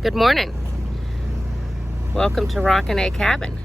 Good morning. Welcome to Rockin A Cabin,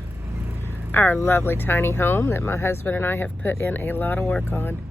our lovely tiny home that my husband and I have put in a lot of work on.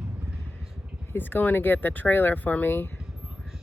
He's going to get the trailer for me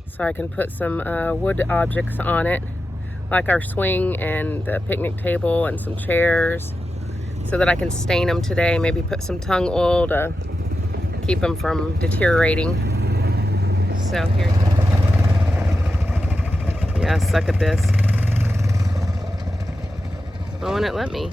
so I can put some wood objects on it, like our swing and the picnic table and some chairs, so that I can stain them today, maybe put some tung oil to keep them from deteriorating. So here you go. Yeah, I suck at this. Why won't it let me?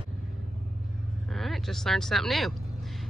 All right, just learned something new.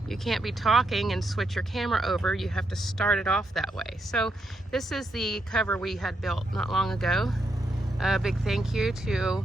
You can't be talking and switch your camera over. You have to start it off that way. So this is the cover we had built not long ago. A big thank you to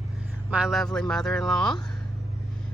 my lovely mother-in-law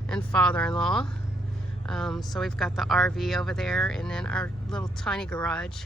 and father-in-law. So we've got the RV over there and then our little tiny garage,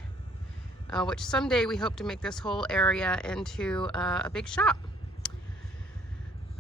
which someday we hope to make this whole area into a big shop.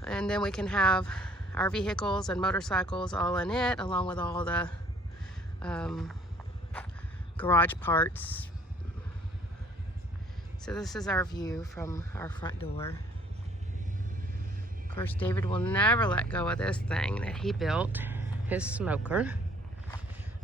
And then we can have our vehicles and motorcycles all in it, along with all the garage parts. So this is our view from our front door. Of course, David will never let go of this thing that he built, his smoker.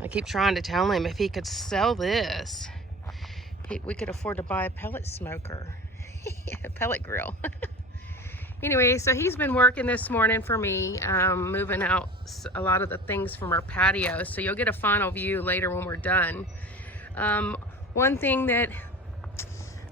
I keep trying to tell him if he could sell this, we could afford to buy a pellet smoker, a pellet grill. Anyway, so he's been working this morning for me, moving out a lot of the things from our patio. So you'll get a final view later when we're done. One thing that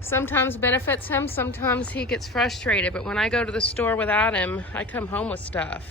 sometimes benefits him, sometimes he gets frustrated, but when I go to the store without him, I come home with stuff.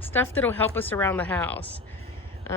Stuff that'll help us around the house.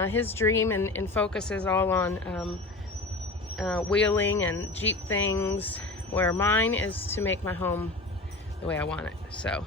His dream and focus is all on wheeling and Jeep things, where mine is to make my home the way I want it. So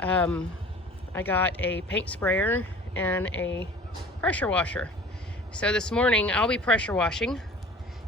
I got a paint sprayer and a pressure washer. So this morning I'll be pressure washing.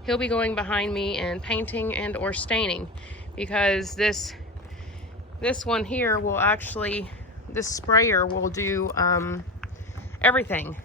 He'll be going behind me and painting and or staining, because this one here will actually, this sprayer will do everything.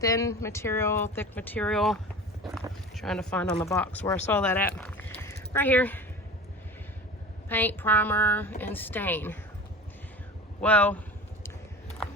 Thin material, thick material. Trying to find on the box where I saw that at. Right here. Paint, primer, and stain. Well,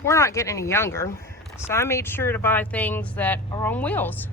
we're not getting any younger, so I made sure to buy things that are on wheels.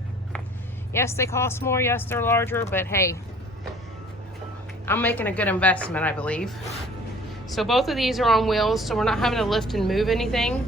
Yes, they cost more, yes, they're larger, but hey, I'm making a good investment, I believe. So both of these are on wheels, so we're not having to lift and move anything.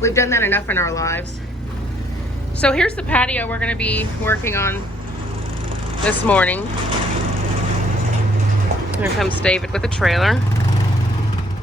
We've done that enough in our lives. So here's the patio we're gonna be working on this morning. Here comes David with a trailer.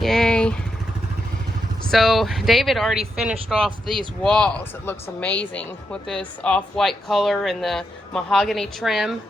Yay. So David already finished off these walls. It looks amazing with this off-white color and the mahogany trim.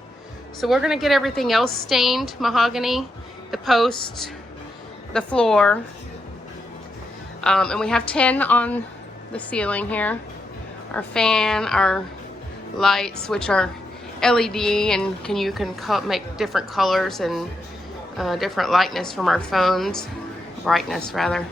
So we're gonna get everything else stained mahogany, the post, the floor. And we have 10 on the ceiling here. Our fan, our lights, which are LED, and you can make different colors and different lightness from our phones, brightness rather.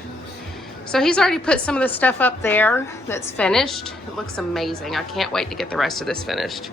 So he's already put some of the stuff up there that's finished. It looks amazing. I can't wait to get the rest of this finished.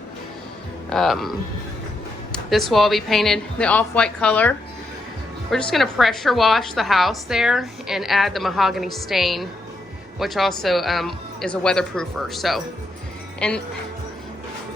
This wall will be painted the off-white color. We're just gonna pressure wash the house there and add the mahogany stain, which also is a weatherproofer. So, and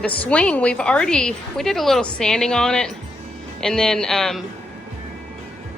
the swing, we did a little sanding on it, and then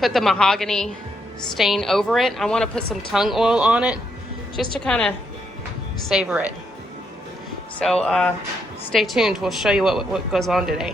put the mahogany stain over it. I want to put some tung oil on it just to kind of savor it. So stay tuned. We'll show you what goes on today.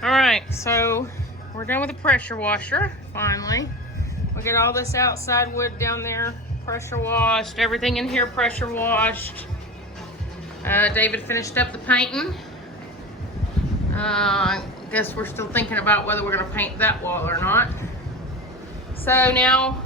All right, so we're done with the pressure washer, finally. We get all this outside wood down there pressure washed, everything in here pressure washed. David finished up the painting. I guess we're still thinking about whether we're gonna paint that wall or not. So now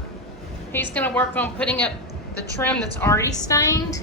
he's gonna work on putting up the trim that's already stained.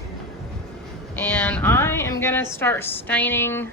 And I am gonna start staining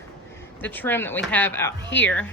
the trim that we have out here.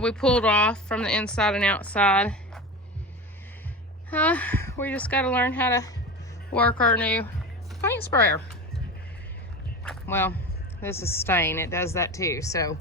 We pulled off from the inside and outside. We just gotta learn how to work our new paint sprayer. Well, this is stain, it does that too. So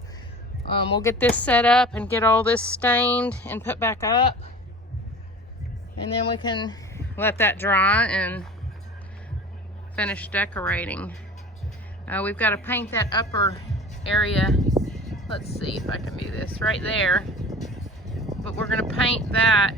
We'll get this set up and get all this stained and put back up. And then we can let that dry and finish decorating. We've got to paint that upper area. Let's see if I can do this right there. But we're going to paint that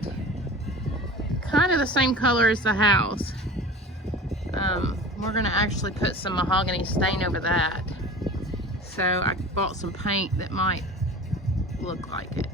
kind of the same color as the house. We're going to actually put some mahogany stain over that. So I bought some paint that might look like it,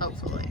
hopefully.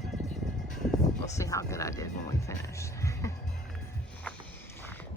We'll see how good I did when we finish.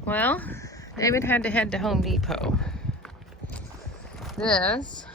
Well, David had to head to Home Depot. This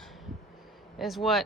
is what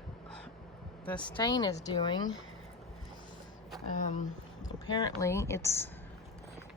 the stain is doing. Apparently it's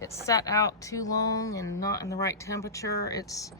sat out too long and not in the right temperature. It's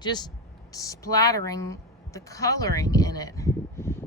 just splattering the coloring in it.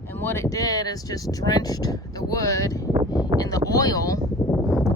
And what it did is just drenched the wood in the oil,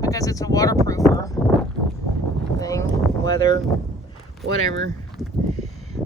because it's a waterproofer thing, weather, whatever.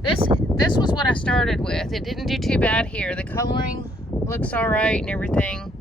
This was what I started with. It didn't do too bad here. The coloring looks all right and everything.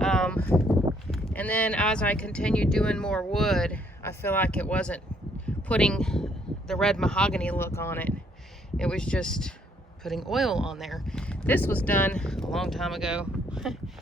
And then as I continued doing more wood, I feel like it wasn't putting the red mahogany look on it. It was just putting oil on there. This was done a long time ago.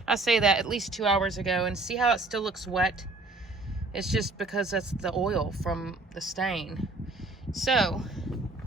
I say that at least 2 hours ago, and see how it still looks wet? It's just because that's the oil from the stain. So,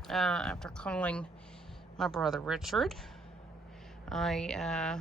after calling my brother Richard, I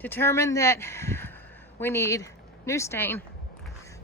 determined that we need new stain,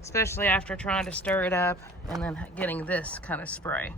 especially after trying to stir it up and then getting this kind of spray.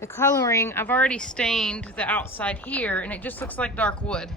The coloring, I've already stained the outside here, and it just looks like dark wood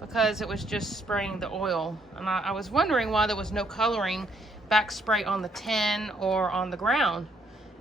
because it was just spraying the oil. And I was wondering why there was no coloring back spray on the tin or on the ground.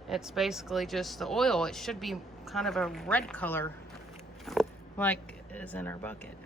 It's basically just the oil. It should be kind of a red color like is in our bucket,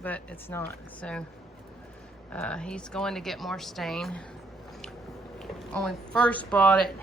but it's not. So he's going to get more stain. When we first bought it,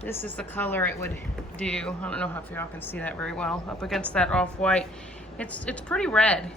this is the color it would do. I don't know if y'all can see that very well up against that off-white. It's pretty red,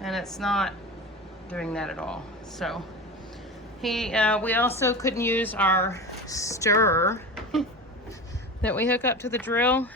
and it's not doing that at all. So we also couldn't use our stirrer that we hook up to the drill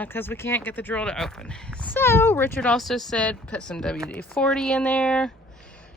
because we can't get the drill to open. So Richard also said put some WD-40 in there.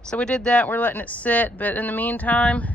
So we did that. We're letting it sit, but in the meantime,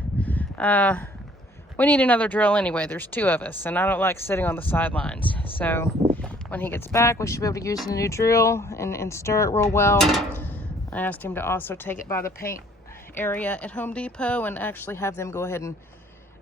we need another drill anyway. There's 2 of us, and I don't like sitting on the sidelines. So when he gets back, we should be able to use the new drill and stir it real well. I asked him to also take it by the paint area at Home Depot and actually have them go ahead and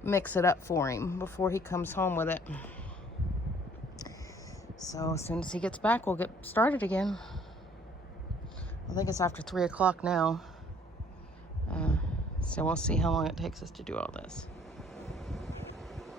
mix it up for him before he comes home with it. So as soon as he gets back, we'll get started again. I think it's after 3 o'clock now. So we'll see how long it takes us to do all this.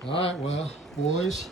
All right, well, boys,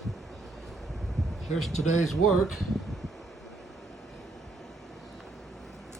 here's today's work.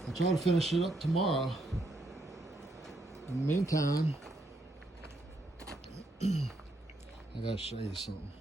I'll try to finish it up tomorrow. In the meantime, I gotta show you something.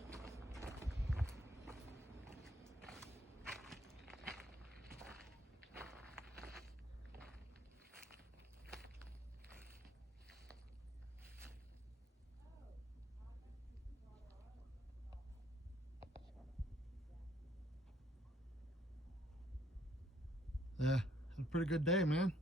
Yeah, had a pretty good day, man.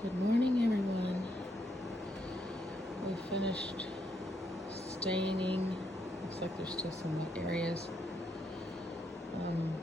Good morning, everyone. We finished staining. Looks like there's still some wet areas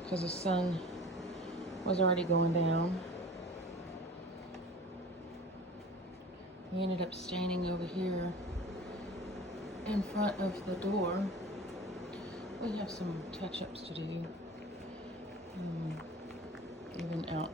because the sun was already going down. We ended up staining over here in front of the door. We have some touch-ups to do. Even out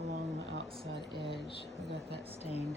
along the outside edge, we got that stained.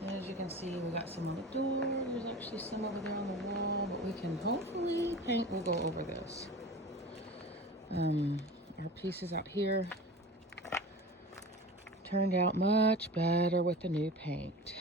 And as you can see, we got some on the door. There's actually some over there on the wall, but we can hopefully paint will go over this. Our pieces out here turned out much better with the new paint.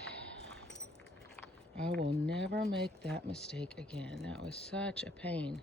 I will never make that mistake again. That was such a pain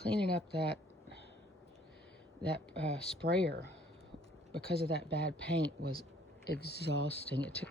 cleaning up that sprayer because of that bad paint was exhausting. It took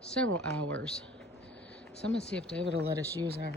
several hours. So I'm gonna see if David will let us use our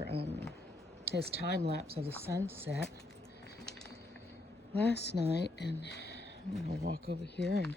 his time lapse of the sunset last night, and I'm gonna walk over here and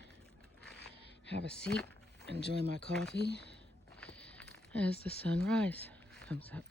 have a seat, enjoy my coffee as the sunrise comes up.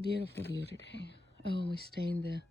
Beautiful view today. Oh, and we stained the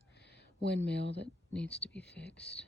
windmill that needs to be fixed.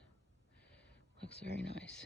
Looks very nice.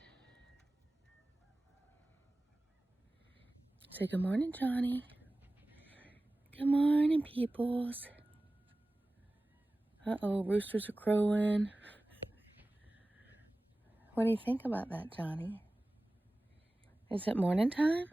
Say good morning, Johnny. Good morning, peoples. Uh-oh, roosters are crowing. What do you think about that, Johnny? Is it morning time?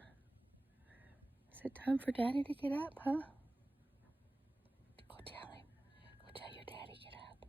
Is it time for Daddy to get up, huh? Go tell him. Go tell your daddy get up.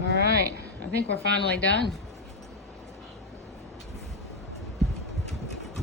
All right, I think we're finally done.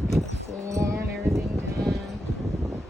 The floor and everything done.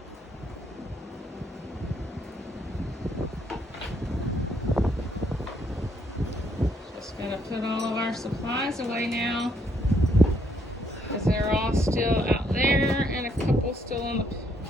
Just gotta put all of our supplies away now, because they're all still out there and a couple still on the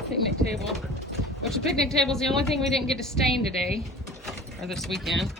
picnic table. Which the picnic table is the only thing we didn't get to stain today, or this weekend.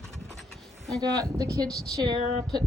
I got the kids' chair. I put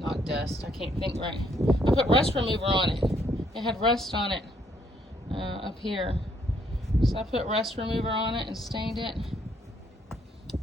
not dust, I can't think right. I put rust remover on it. It had rust on it up here. So I put rust remover on it and stained it.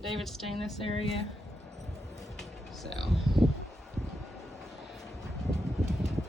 David stained this area. So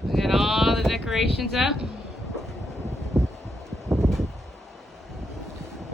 we got all the decorations up.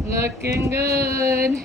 Looking good.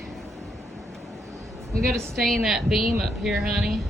We gotta stain that beam up here, honey,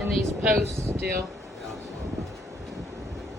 and these posts still.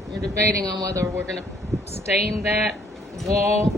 We're debating on whether we're gonna stain that wall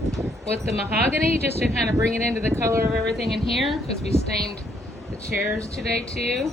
with the mahogany just to kind of bring it into the color of everything in here, because we stained the chairs today too,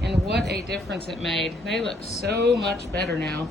and what a difference it made. They look so much better now.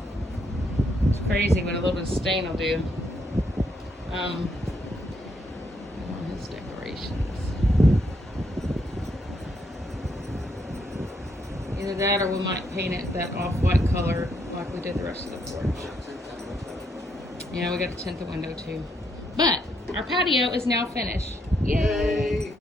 It's crazy what a little bit of stain will do. His decorations. Either that or we might paint it that off-white color like we did the rest of the porch. Yeah, we got to tint the window too. But our patio is now finished. Yay!